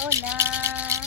Hola!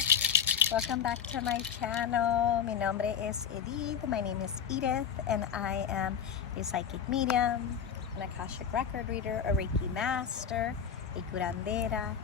Welcome back to my channel. Mi nombre es Edith. My name is Edith, and I am a psychic medium, an Akashic record reader, a Reiki master, a curandera,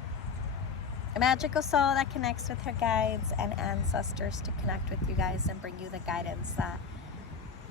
a magical soul that connects with her guides and ancestors to connect with you guys and bring you the guidance that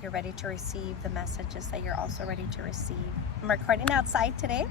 you're ready to receive, the messages that you're also ready to receive. I'm recording outside today,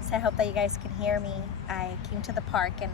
so I hope that you guys can hear me. I came to the park and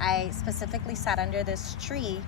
I specifically sat under this tree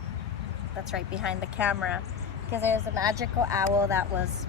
that's right behind the camera because there's a magical owl that was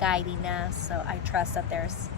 guiding us. So I trust that there's,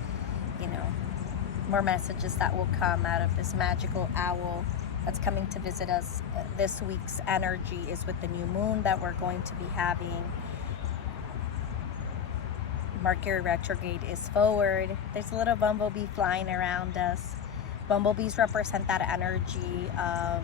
more messages that will come out of this magical owl that's coming to visit us. This week's energy is with the new moon that we're going to be having. Mercury retrograde is forward. There's a little bumblebee flying around us. Bumblebees represent that energy of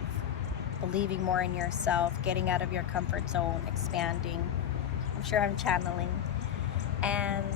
believing more in yourself, getting out of your comfort zone, expanding. I'm sure I'm channeling. And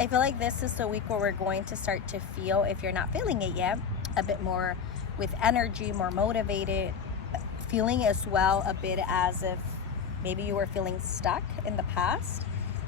I feel like this is the week where we're going to start to feel, if you're not feeling it yet, a bit more with energy, more motivated, feeling as well a bit as if maybe you were feeling stuck in the past,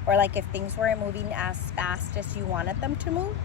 or like if things weren't moving as fast as you wanted them to move.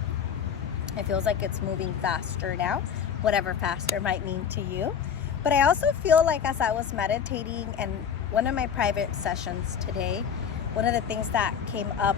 It feels like it's moving faster now, whatever faster might mean to you. But I also feel like as I was meditating and one of my private sessions today, one of the things that came up,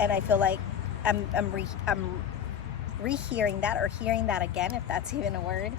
and I feel like I'm rehearing that or hearing that again, if that's even a word.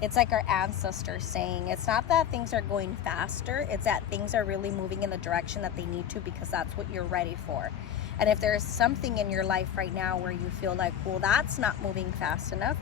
It's like our ancestors saying, it's not that things are going faster, it's that things are really moving in the direction that they need to because that's what you're ready for. And if there's something in your life right now where you feel like, well, that's not moving fast enough,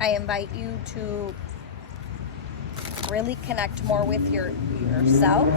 I invite you to really connect more with yourself.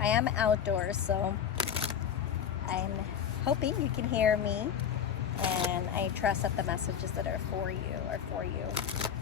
I am outdoors, so I'm hoping you can hear me. And I trust that the messages that are for you are for you.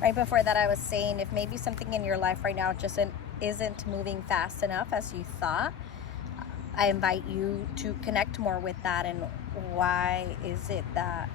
Right before that, I was saying if maybe something in your life right now just isn't moving fast enough as you thought, I invite you to connect more with that. And why is it that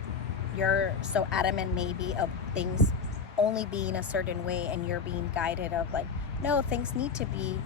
you're so adamant maybe of things only being a certain way and you're being guided of like, no, things need to be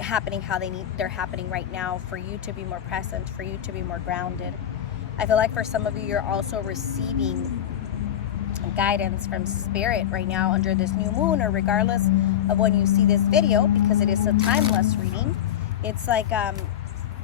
happening how they're happening right now for you to be more present, for you to be more grounded. I feel like for some of you, you're also receiving guidance from spirit right now under this new moon, or regardless of when you see this video, because it is a timeless reading. It's like,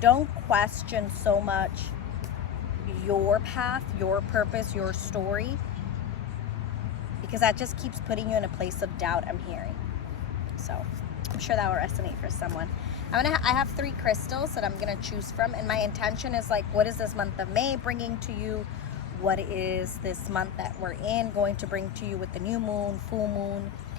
don't question so much your path, your purpose, your story, because that just keeps putting you in a place of doubt, I'm hearing. So I'm sure that will resonate for someone. I have 3 crystals that I'm gonna choose from, and my intention is like, what is this month of May bringing to you? What is this month that we're in going to bring to you with the new moon, full moon?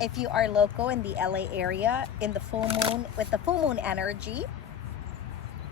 If you are local in the LA area, in the full moon, with the full moon energy,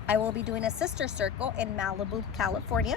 I will be doing a sister circle in Malibu, California.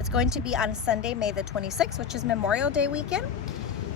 It's going to be on Sunday, May the 26th, which is Memorial Day weekend.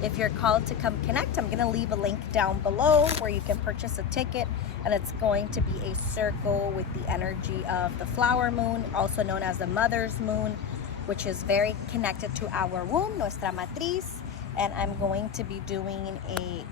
If you're called to come connect, I'm going to leave a link down below where you can purchase a ticket, and it's going to be a circle with the energy of the flower moon, also known as the mother's moon, which is very connected to our womb, nuestra matriz. And I'm going to be doing a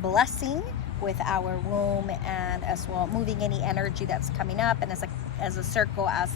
blessing with our womb, and as well moving any energy that's coming up, and as a circle, as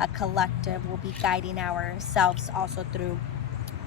a collective, we'll be guiding ourselves also through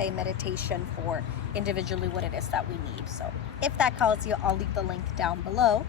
a meditation for individually what it is that we need. So if that calls you, I'll leave the link down below.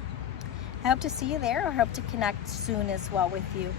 I hope to see you there, or hope to connect soon as well with you.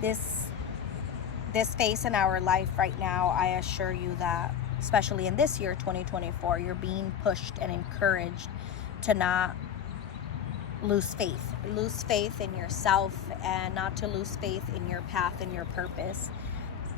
This phase in our life right now, I assure you that, especially in this year, 2024, you're being pushed and encouraged to not lose faith. Lose faith in yourself, and not to lose faith in your path and your purpose.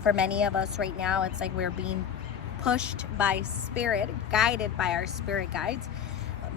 For many of us right now, it's like we're being pushed by spirit, guided by our spirit guides,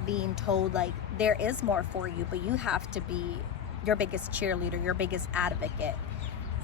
being told like there is more for you, but you have to be your biggest cheerleader, your biggest advocate.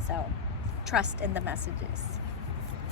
So trust in the messages.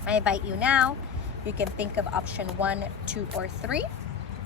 I invite you now, you can think of option 1, 2, or 3,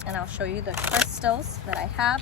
and I'll show you the crystals that I have.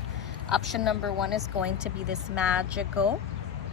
Option number 1 is going to be this magical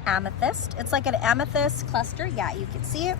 amethyst. It's like an amethyst cluster. Yeah, you can see it.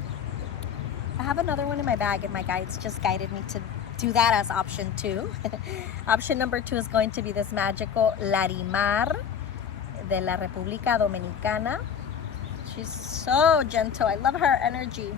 I have another one in my bag, and my guides just guided me to do that as option 2. Option number 2 is going to be this magical Larimar de la República Dominicana. She's so gentle. I love her energy.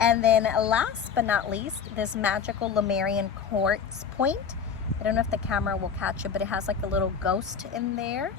And then last but not least, this magical Lemurian Quartz point. I don't know if the camera will catch it, but it has like a little ghost in there.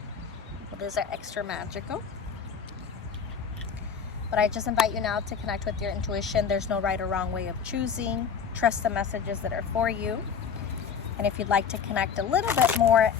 Well, these are extra magical. But I just invite you now to connect with your intuition. There's no right or wrong way of choosing. Trust the messages that are for you. And if you'd like to connect a little bit more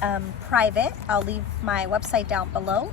private, I'll leave my website down below,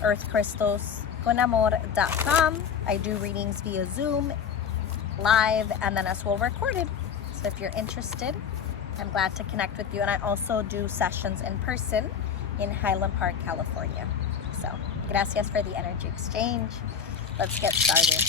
earthcrystalsconamor.com. I do readings via Zoom, live, and then as well recorded. So if you're interested, I'm glad to connect with you. And I also do sessions in person in Highland Park, California. So gracias for the energy exchange. Let's get started.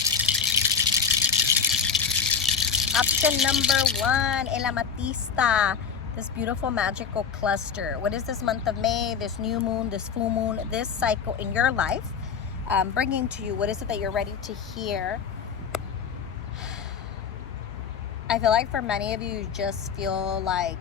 Option number 1, El Amethysta. This beautiful magical cluster. What is this month of May, this new moon, this full moon, this cycle in your life bringing to you? What is it that you're ready to hear? I feel like for many of you, you just feel like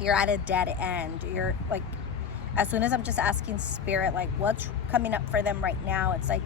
you're at a dead end. You're like, as soon as I'm just asking spirit, like what's coming up for them right now, it's like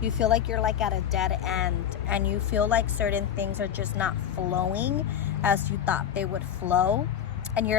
you feel like you're like at a dead end, and you feel like certain things are just not flowing as you thought they would flow. And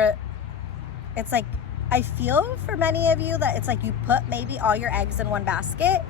it's like, I feel for many of you that it's like you put maybe all your eggs in one basket,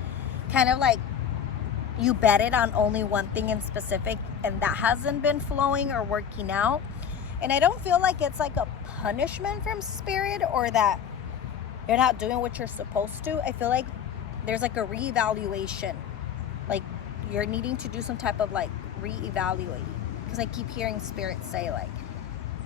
kind of like you betted on only one thing in specific, and that hasn't been flowing or working out. And I don't feel like it's like a punishment from spirit or that you're not doing what you're supposed to. I feel like there's like a reevaluation, like you're needing to do some type of like reevaluating, because I keep hearing spirit say like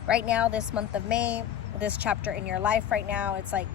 right now, this month of May, this chapter in your life right now, it's like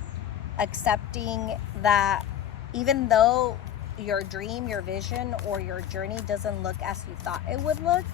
accepting that even though your dream, your vision, or your journey doesn't look as you thought it would look,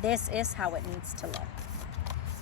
this is how it needs to look.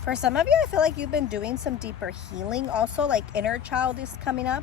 For some of you, I feel like you've been doing some deeper healing. Also, like inner child is coming up.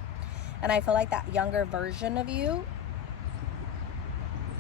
And I feel like that younger version of you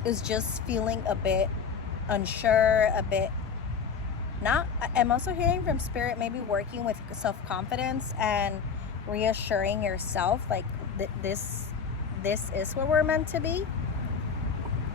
is just feeling a bit unsure, a bit not. I'm also hearing from spirit maybe working with self-confidence and reassuring yourself like this is where we're meant to be.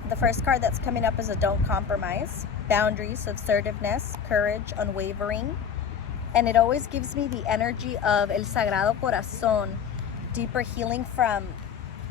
The first card that's coming up is a don't compromise, boundaries, assertiveness, courage, unwavering. And it always gives me the energy of El Sagrado Corazón, deeper healing from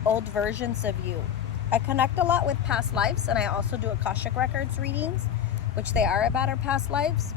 old versions of you. I connect a lot with past lives, and I also do Akashic Records readings, which they are about our past lives.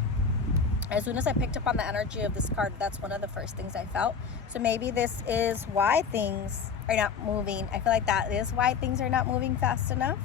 As soon as I picked up on the energy of this card, that's one of the first things I felt. So maybe this is why things are not moving. I feel like that is why things are not moving fast enough,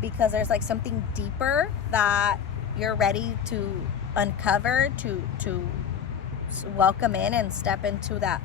because there's like something deeper that you're ready to uncover, to welcome in and step into that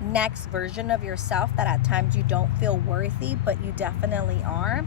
next version of yourself that at times you don't feel worthy, but you definitely are.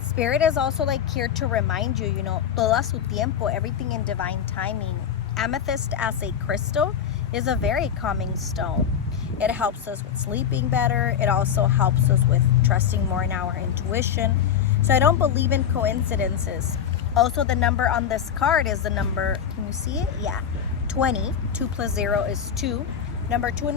Spirit is also like here to remind you, you know, todo a su tiempo, everything in divine timing. Amethyst as a crystal is a very calming stone. It helps us with sleeping better. It also helps us with trusting more in our intuition. So I don't believe in coincidences. Also, the number on this card is the number, can you see it? Yeah, 20. 2 plus 0 is 2. Number 2 in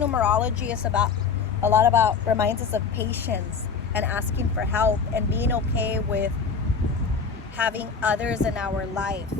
numerology is reminds us of patience and asking for help and being okay with having others in our life.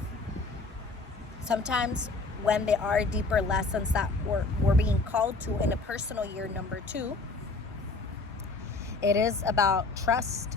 Sometimes when there are deeper lessons that we're being called to in a personal year, number 2, it is about trust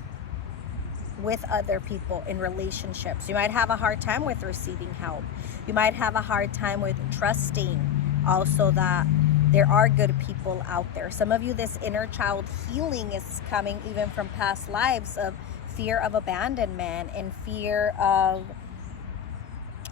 with other people in relationships. You might have a hard time with receiving help. You might have a hard time with trusting also that there are good people out there. Some of you, this inner child healing is coming even from past lives of fear of abandonment and fear of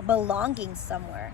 belonging somewhere.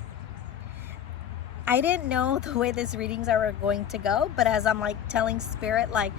I didn't know the way these readings are going to go, but as I'm like telling spirit, like,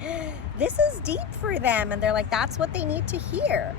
this is deep for them, and they're like, that's what they need to hear.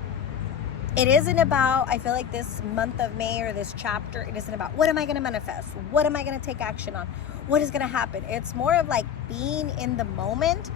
It isn't about, I feel like this month of May or this chapter, it isn't about what am I going to manifest? What am I going to take action on? What is going to happen? It's more of like being in the moment,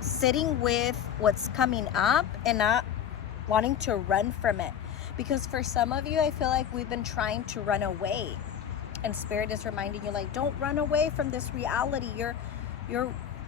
sitting with what's coming up and not wanting to run from it. Because for some of you, I feel like we've been trying to run away. And Spirit is reminding you, like, don't run away from this reality. You're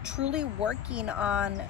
truly working on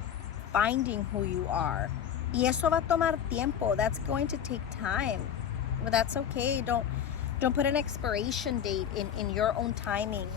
finding who you are. Y eso va a tomar tiempo. That's going to take time. But that's okay. Don't put an expiration date in your own timing.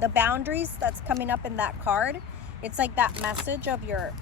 The boundaries that's coming up in that card, it's like that message of your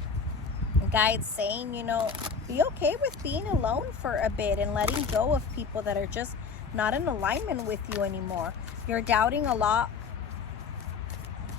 guide saying, you know, be okay with being alone for a bit and letting go of people that are just not in alignment with you anymore. You're doubting a lot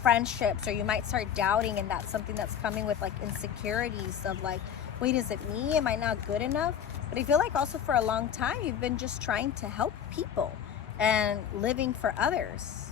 friendships, or you might start doubting, and that's something that's coming with like insecurities of like, wait, is it me? Am I not good enough? But I feel like also for a long time you've been just trying to help people and living for others.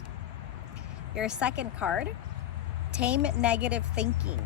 Your second card, tame negative thinking.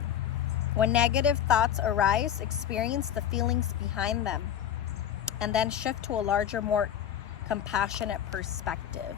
When negative thoughts arise, experience the feelings behind them and then shift to a larger, more compassionate perspective.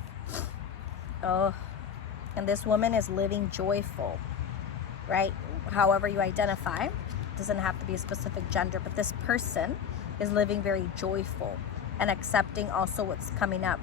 Oh, and this woman is living joyful, right? However you identify, doesn't have to be a specific gender, but this person is living very joyful and accepting also what's coming up.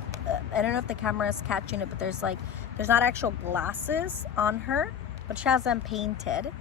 I don't know if the camera is catching it, but there's not actual glasses on her, but she has them painted.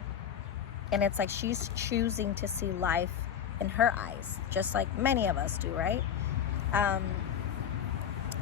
And it's like she's choosing to see life in her eyes, just like many of us do, right?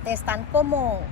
Te están como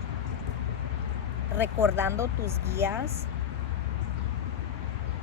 recordando tus guías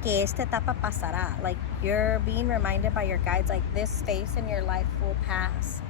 que esta etapa pasará. Like, you're being reminded by your guides, like, this phase in your life will pass.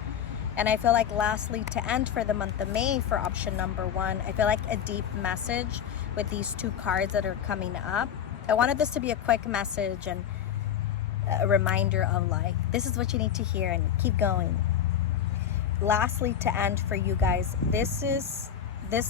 And I feel like lastly, to end for the month of May for option number 1, I feel like a deep message with these 2 cards that are coming up. I wanted this to be a quick message and a reminder of like, this is what you need to hear and keep going. Lastly, to end for you guys, this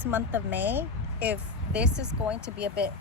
month of May, if this is going to be a bit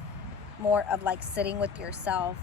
more of like sitting with yourself,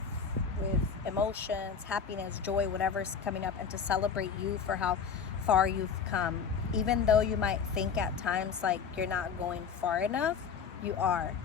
with emotions, happiness, joy, whatever's coming up, and to celebrate you for how far you've come. Even though you might think at times like you're not going far enough, you are.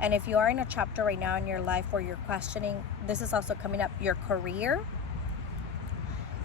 And if you are in a chapter right now in your life where you're questioning, this is also coming up, your career.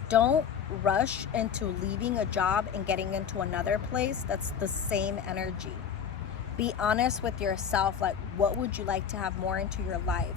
Don't rush into leaving a job and getting into another place that's the same energy. Be honest with yourself, like, what would you like to have more into your life?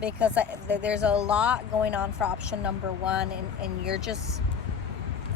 Because there's a lot going on for option number 1, and you're just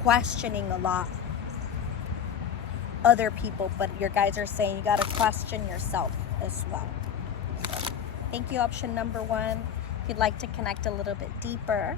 questioning a lot other people, but your guides are saying you got to question yourself as well. Thank you, option number 1. If you'd like to connect a little bit deeper,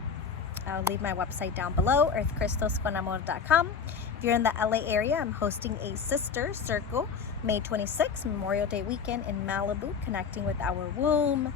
I'll leave my website down below, earthcrystalsconamor.com. If you're in the LA area, I'm hosting a sister circle May 26th, Memorial Day weekend in Malibu, connecting with our womb,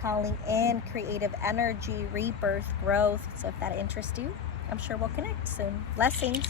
calling in creative energy, rebirth, growth. So if that interests you, I'm sure we'll connect soon. Blessings.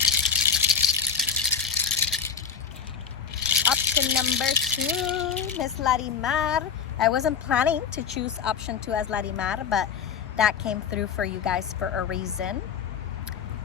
Option number 2, Miss Larimar. I wasn't planning to choose option 2 as Larimar, but that came through for you guys for a reason.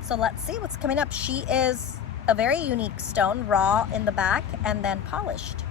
So let's see what's coming up. She is a very unique stone, raw in the back and then polished.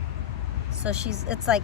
So it's like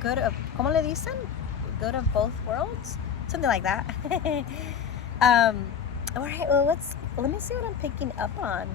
good of, ¿cómo le dicen? Good of both worlds? Something like that. All right, well, let me see what I'm picking up on.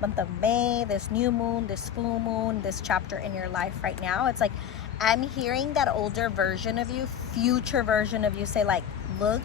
Month of May, this new moon, this full moon, this chapter in your life right now. It's like I'm hearing that older version of you, future version of you say like, look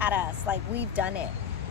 at us, like we've done it.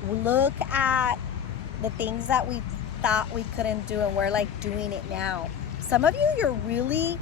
Look at the things that we thought we couldn't do, and we're like doing it now. Some of you, you're really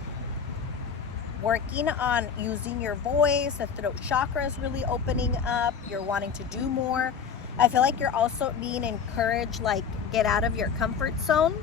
working on using your voice. The throat chakra is really opening up. You're wanting to do more. I feel like you're also being encouraged, like, get out of your comfort zone.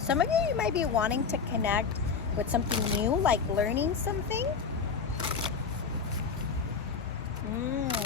Some of you might be wanting to connect with something new, like learning something.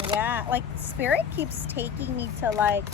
Yeah, like spirit keeps taking me to like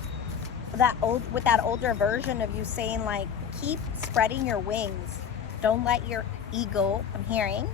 that older version of you saying like, keep spreading your wings. Don't let your ego, I'm hearing.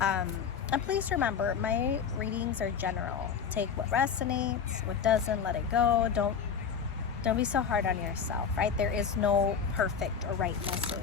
And please remember, my readings are general. Take what resonates, what doesn't, let it go. Don't be so hard on yourself, right? There is no perfect or right message.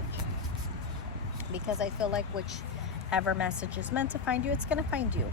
Because I feel like whichever message is meant to find you, it's going to find you.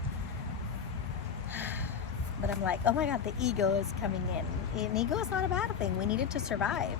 But I'm like, oh my God, the ego is coming in. And ego is not a bad thing. We need it to survive.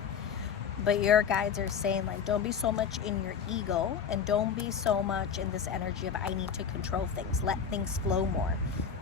But your guides are saying, like, don't be so much in your ego, and don't be so much in this energy of I need to control things. Let things flow more.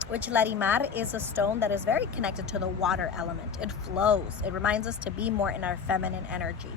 Which Larimar is a stone that is very connected to the water element. It flows. It reminds us to be more in our feminine energy.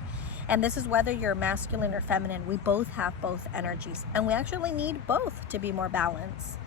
And this is whether you're masculine or feminine, we both have both energies. And we actually need both to be more balanced.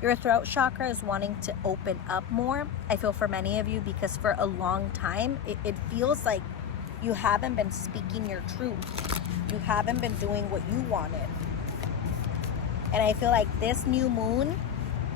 Your throat chakra is wanting to open up more. I feel for many of you, because for a long time, it feels like you haven't been speaking your truth. You haven't been doing what you wanted. And I feel like this new moon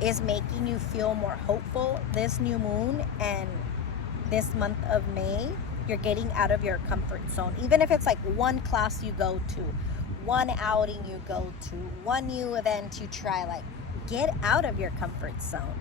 is making you feel more hopeful. This new moon and this month of May, you're getting out of your comfort zone. Even if it's like one class you go to, one outing you go to, one new event you try, like get out of your comfort zone.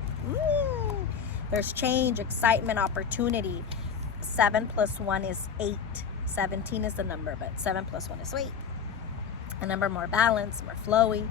There's change, excitement, opportunity. 7 + 1 is 8. 17 is the number, but 7 + 1 is 8. A number more balanced, more flowy.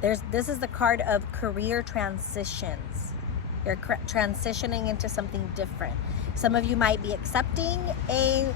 This is the card of career transitions. You're transitioning into something different. Some of you might be accepting an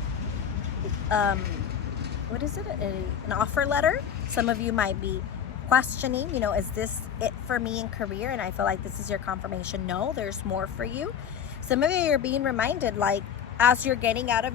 offer letter. Some of you might be questioning, is this it for me in career? And I feel like this is your confirmation. No, there's more for you. Some of you are being reminded, like, as you're getting out of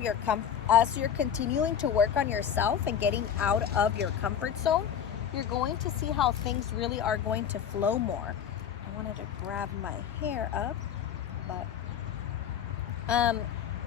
as you're continuing to work on yourself and getting out of your comfort zone, you're going to see how things really are going to flow more. I wanted to grab my hair up, but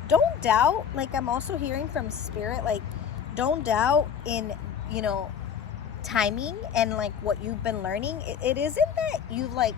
don't doubt. Like, I'm also hearing from spirit, like, don't doubt in, timing and like what you've been learning. It isn't that you've like,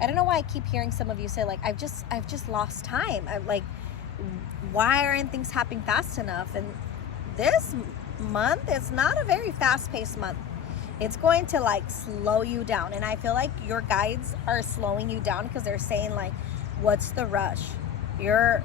I don't know why I keep hearing some of you say, like, I've just lost time. I'm like, why aren't things happening fast enough? And this month is not a very fast-paced month. It's going to like slow you down. And I feel like your guides are slowing you down, because they're saying, like, what's the rush? You're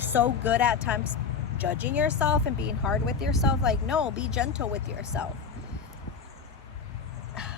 so good at times judging yourself and being hard with yourself. Like, no, be gentle with yourself.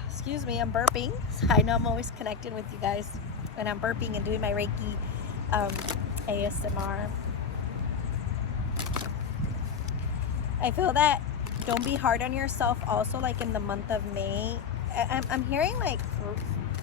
Excuse me, I'm burping. I know I'm always connected with you guys when I'm burping and doing my Reiki ASMR. I feel that don't be hard on yourself also, like in the month of May. I'm hearing like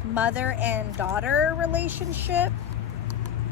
mother and daughter relationship.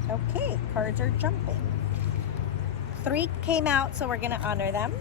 Okay, cards are jumping. 3 came out, so we're gonna honor them.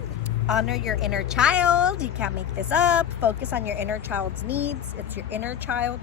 Honor your inner child. You can't make this up. Focus on your inner child's needs. It's your inner child.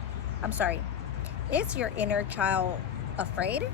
Is your inner child afraid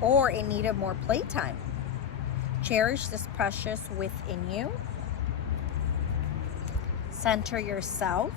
or in need of more playtime? Cherish this precious within you. Center yourself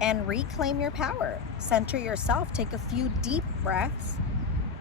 and reclaim your power. Center yourself. Take a few deep breaths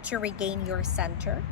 to regain your center.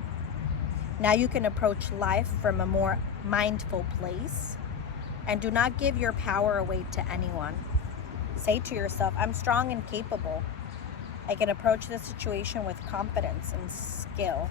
Now you can approach life from a more mindful place, and do not give your power away to anyone. Say to yourself, I'm strong and capable. I can approach this situation with confidence and skill.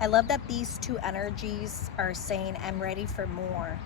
I love that these 2 energies are saying, I'm ready for more.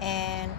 And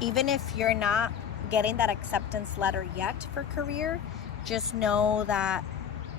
even if you're not getting that acceptance letter yet for career, just know that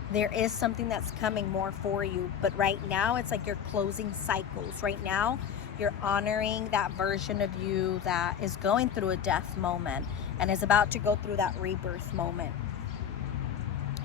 there is something that's coming more for you. But right now, it's like you're closing cycles. Right now, you're honoring that version of you that is going through a death moment and is about to go through that rebirth moment.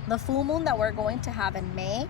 The full moon that we're going to have in May,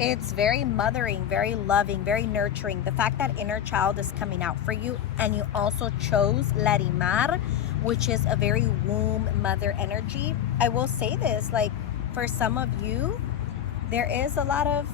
it's very mothering, very loving, very nurturing. The fact that inner child is coming out for you, and you also chose Larimar, which is a very womb mother energy. I will say this, like, for some of you, there is a lot of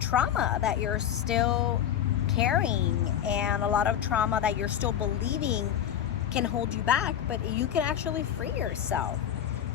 trauma that you're still carrying, and a lot of trauma that you're still believing can hold you back, but you can actually free yourself.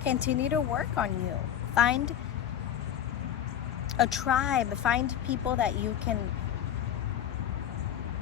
Continue to work on you. Find a tribe, find people that you can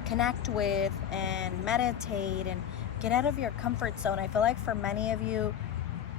connect with and meditate and get out of your comfort zone. I feel like for many of you,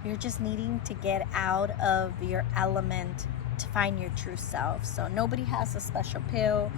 you're just needing to get out of your element to find your true self. So nobody has a special pill.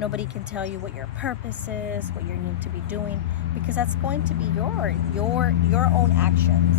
Nobody can tell you what your purpose is, what you need to be doing, because that's going to be your own actions.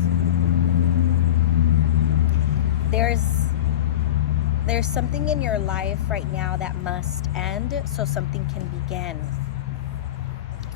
there's something in your life right now that must end so something can begin.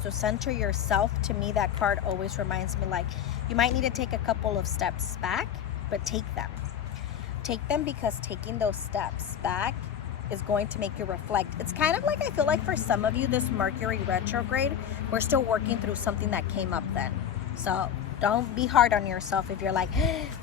So center yourself. To me, that card always reminds me, like, you might need to take a couple of steps back, but take them. Take them, because taking those steps back is going to make you reflect. It's kind of like, I feel like for some of you, this Mercury retrograde, we're still working through something that came up then. So don't be hard on yourself if you're like,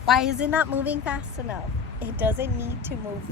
why is it not moving fast enough? It doesn't need to move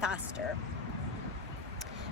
faster.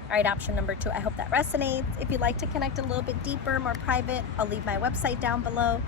All right, option number 2. I hope that resonates. If you'd like to connect a little bit deeper, more private, I'll leave my website down below,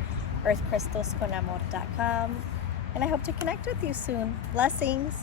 earthcrystalsconamor.com. And I hope to connect with you soon. Blessings.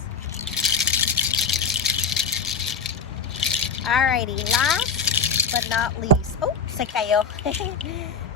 Alrighty, last but not least. Oh, se cayó.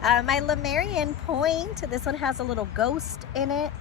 My Lemurian point. This one has a little ghost in it.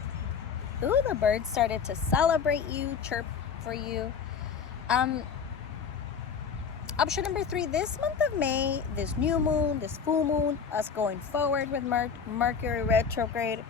Ooh, the birds started to celebrate you, chirp for you. Option number 3, this month of May, this new moon, this full moon, us going forward with Mercury retrograde,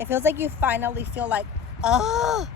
it feels like you finally feel like, oh,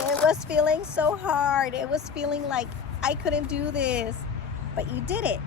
it was feeling so hard. It was feeling like I couldn't do this, but you did it.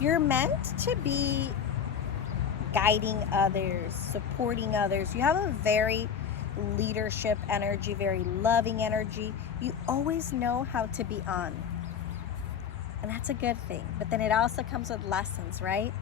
You're meant to be guiding others, supporting others. You have a very leadership energy, very loving energy. You always know how to be on, and that's a good thing. But then it also comes with lessons, right?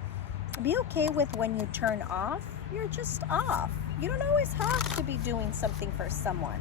Be okay with when you turn off. You're just off. You don't always have to be doing something for someone.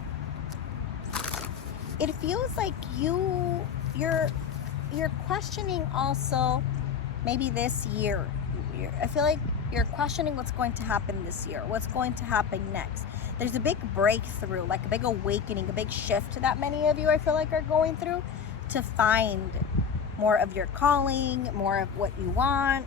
It feels like you're questioning also maybe this year. I feel like you're questioning what's going to happen this year, what's going to happen next. There's a big breakthrough, like a big awakening, a big shift that many of you, I feel like, are going through to find more of your calling, more of what you want.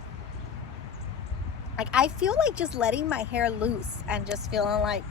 Like, I feel like just letting my hair loose and just feeling like,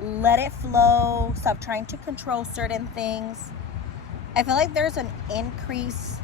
let it flow, stop trying to control certain things. I feel like there's an increase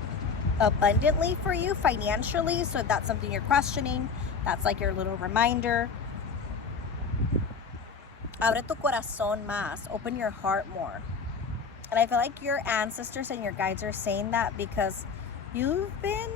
abundantly for you financially. So if that's something you're questioning, that's like your little reminder. Abre tu corazón más. Open your heart more. And I feel like your ancestors and your guides are saying that because you've been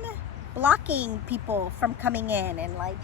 blocking people from coming in, and like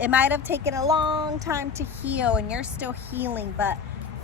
it might have taken a long time to heal, and you're still healing, but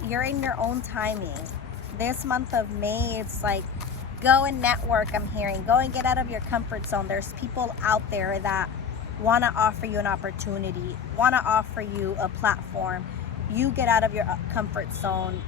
you're in your own timing. This month of May, it's like, go and network. I'm hearing, go and get out of your comfort zone. There's people out there that want to offer you an opportunity, want to offer you a platform. You get out of your comfort zone,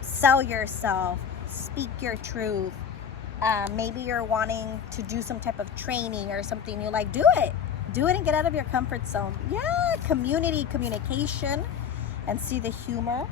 sell yourself, speak your truth. Maybe you're wanting to do some type of training or something. You're like, do it and get out of your comfort zone. Yeah, communication, and see the humor.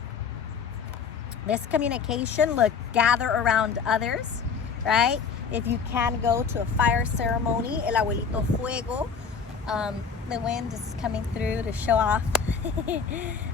This communication, look, gather around others, right? If you can go to a fire ceremony, el abuelito fuego. The wind is coming through to show off.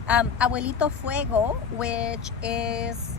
Abuelito fuego, which is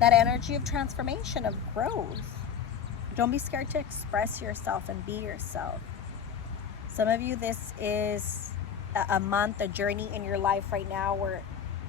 that energy of transformation, of growth. Don't be scared to express yourself and be yourself. Some of you, this is a month, a journey in your life right now where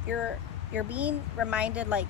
you're being reminded, like,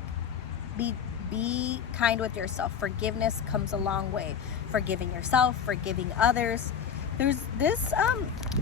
be kind with yourself. Forgiveness comes a long way. Forgiving yourself, forgiving others. There's this,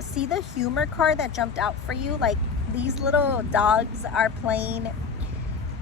see the humor card that jumped out for you? Like, these little dogs are playing.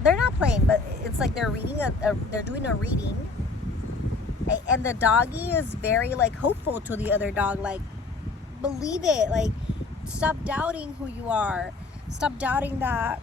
They're not playing, but it's like they're reading they're doing a reading. And the doggy is very, like, hopeful to the other dog. Like, believe it. Like, stop doubting who you are. Stop doubting that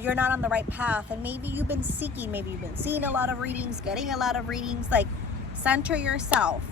you're not on the right path. And maybe you've been seeking, maybe you've been seeing a lot of readings, getting a lot of readings. Like, center yourself.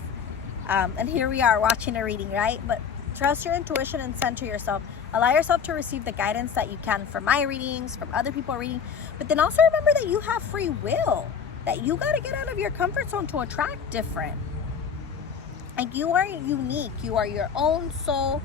And here we are watching a reading, right? But trust your intuition and center yourself. Allow yourself to receive the guidance that you can from my readings, from other people reading. But then also remember that you have free will. That you got to get out of your comfort zone to attract different. Like, you are unique. You are your own soul.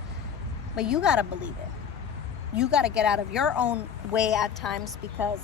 But you got to believe it. You got to get out of your own way at times, because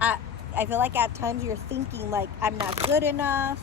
I feel like at times you're thinking like, I'm not good enough.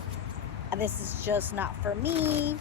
This is just not for me.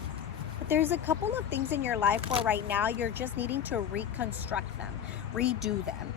But there's a couple of things in your life where right now you're just needing to reconstruct them. redo them.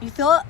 You feel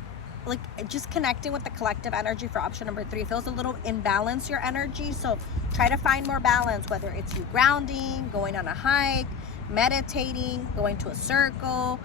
like just connecting with the collective energy for option number 3 feels a little imbalance your energy. So try to find more balance, whether it's you grounding, going on a hike, meditating, going to a circle,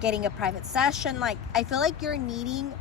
getting a private session. Like, I feel like you're needing,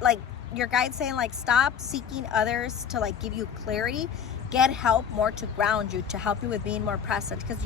like, your guide's saying, like, stop seeking others to like give you clarity. Get help more to ground you, to help you with being more present, because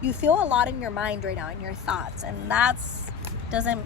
you feel a lot in your mind right now, in your thoughts, and that's doesn't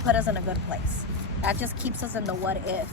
put us in a good place. That just keeps us in the what if.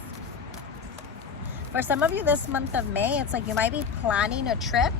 For some of you this month of May, it's like you might be planning a trip,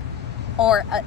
or I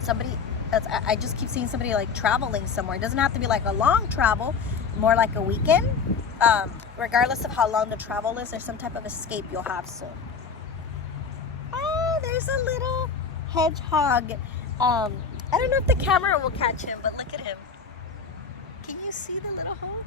just keep seeing somebody like traveling somewhere. It doesn't have to be like a long travel, more like a weekend. Regardless of how long the travel is, there's some type of escape you'll have soon. Oh, there's a little hedgehog. I don't know if the camera will catch him, but look at him. Can you see the little hole?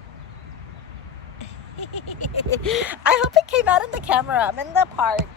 I hope it came out in the camera. I'm in the park,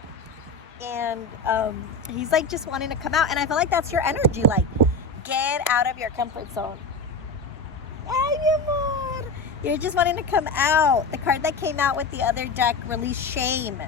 and he's like just wanting to come out, and I feel like that's your energy. Like, get out of your comfort zone. Ay, mi amor. You're just wanting to come out. The card that came out with the other deck, release shame.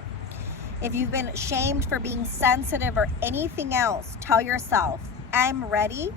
If you've been shamed for being sensitive or anything else, tell yourself, I'm ready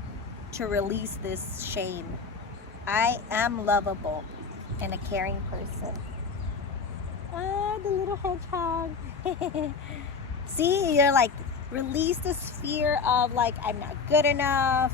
to release this shame. I am lovable and a caring person. Ah, the little hedgehog. See, you're like, release this fear of like, I'm not good enough.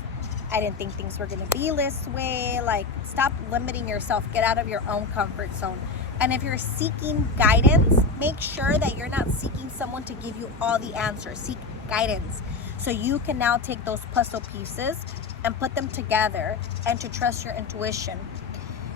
I didn't think things were going to be this way. Like, stop limiting yourself. Get out of your own comfort zone. And if you're seeking guidance, make sure that you're not seeking someone to give you all the answers. Seek guidance, so you can now take those puzzle pieces and put them together, and to trust your intuition.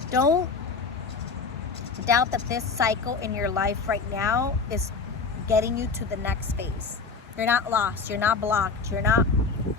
Don't doubt that this cycle in your life right now is getting you to the next phase. You're not lost. You're not blocked. You're not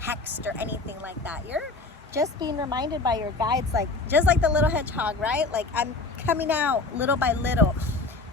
hexed or anything like that. You're just being reminded by your guides, like, just like the little hedgehog, right? Like, I'm coming out little by little.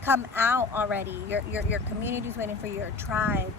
Come out already. Your community's waiting for you, your tribe.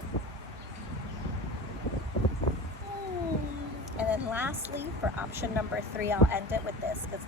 And then lastly, for option number 3, I'll end it with this, because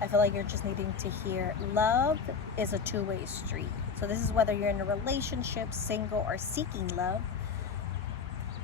I feel like you're just needing to hear, love is a two-way street. So this is whether you're in a relationship, single, or seeking love.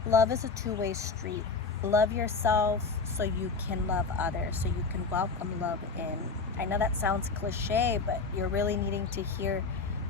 Love is a two-way street. Love yourself so you can love others, so you can welcome love in. I know that sounds cliche, but you're really needing to hear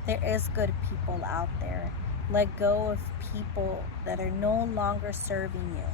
there is good people out there. Let go of people that are no longer serving you.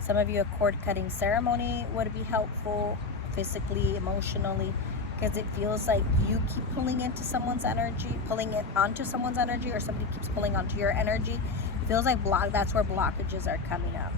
Some of you, a cord cutting ceremony would be helpful, physically, emotionally, because it feels like you keep pulling into someone's energy, pulling it onto someone's energy, or somebody keeps pulling onto your energy. It feels like that's where blockages are coming up.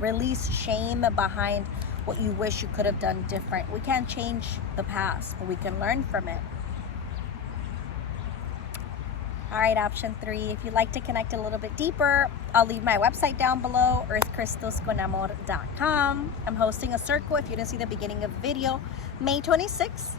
Release shame behind what you wish you could have done different. We can't change the past, but we can learn from it. All right, option 3, if you'd like to connect a little bit deeper, I'll leave my website down below, earthcrystalsconamor.com. I'm hosting a circle, if you didn't see the beginning of the video, May 26th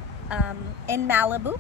in Malibu,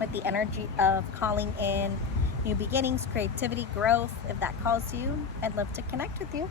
with the energy of calling in new beginnings, creativity, growth. If that calls you, I'd love to connect with you.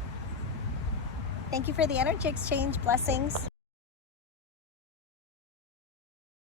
Thank you for the energy exchange. Blessings.